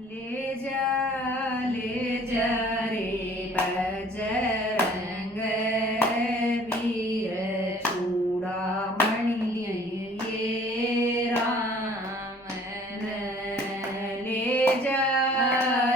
ले जा रे बजरंग वीर चूड़ामणि ये राम ले जा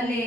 रे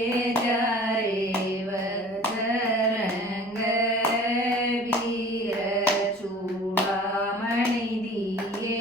बजरंग वीर चूड़ामणि दिए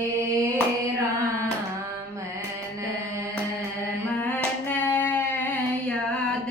राम मन याद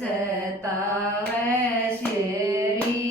सतावे श्री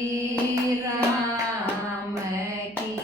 राम की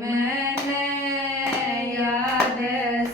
मन याद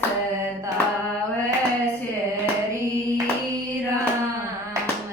सतावे श्री राम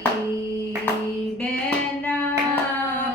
की बिना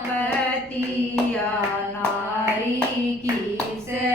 पतिया नारी की से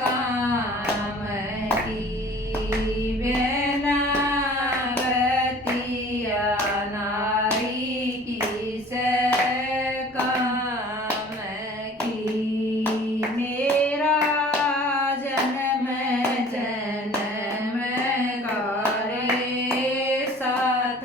काम की बिना पतिया नारी की से काम की मेरा जन्म जन्म करे साथ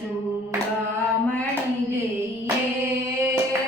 चूड़ामणि दिए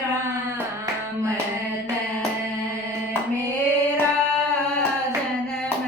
राम मेरा जन्म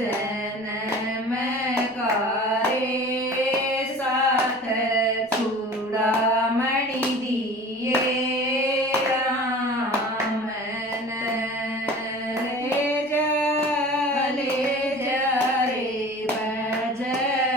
जन्म करे साथ चूड़ामणि दिए राम ले जा रे बजरंग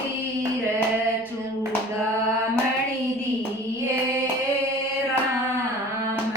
वीर चूड़ामणि दिए राम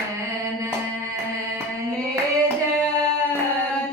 ले जा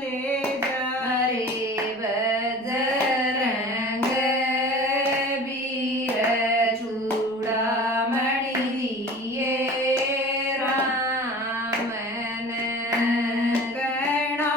रे बजरंग वीर चूड़ामणि दिए राम गणा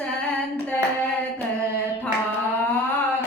संत कथा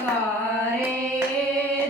गारे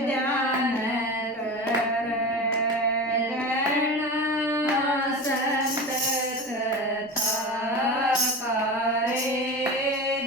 ध्यान कर गणा संत कथा गारे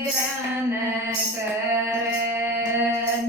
ध्यान कर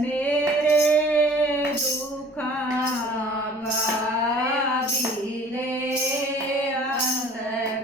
मेरे दुखा का बिले अंत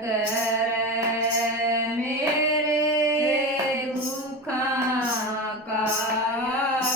कर मेरे दुखा का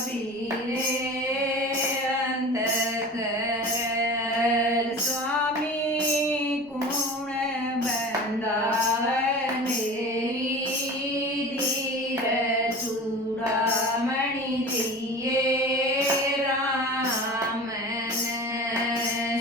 बिले अंत कर स्वामी कुण बंदाव मेरी धीर चूड़ामणि दिए राम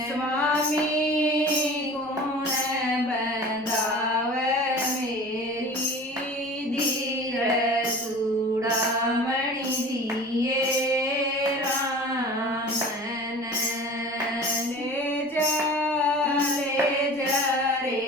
स्वामी गुण बंदाव मेरी धीर चूड़ामणि दिए राम ले जा रे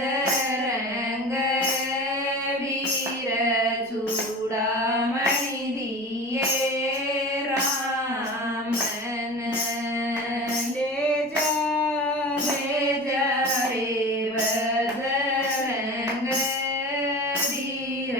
बजरंग वीर चूड़ामणि दिए राम ले जा रे बजरंग वीर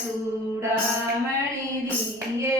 चूड़ामणि दिए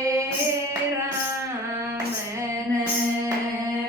राम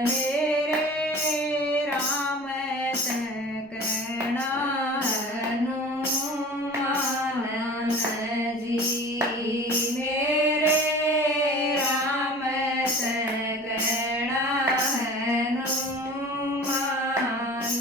मेरे राम सकना हनुमान जी मेरे राम सकना हनुमान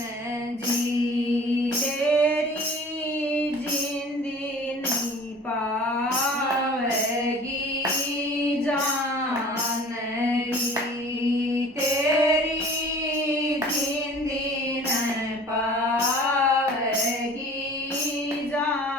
जी तेरी जिंदगी पावेगी जानगी तेरी जिंदगी न पावेगी जान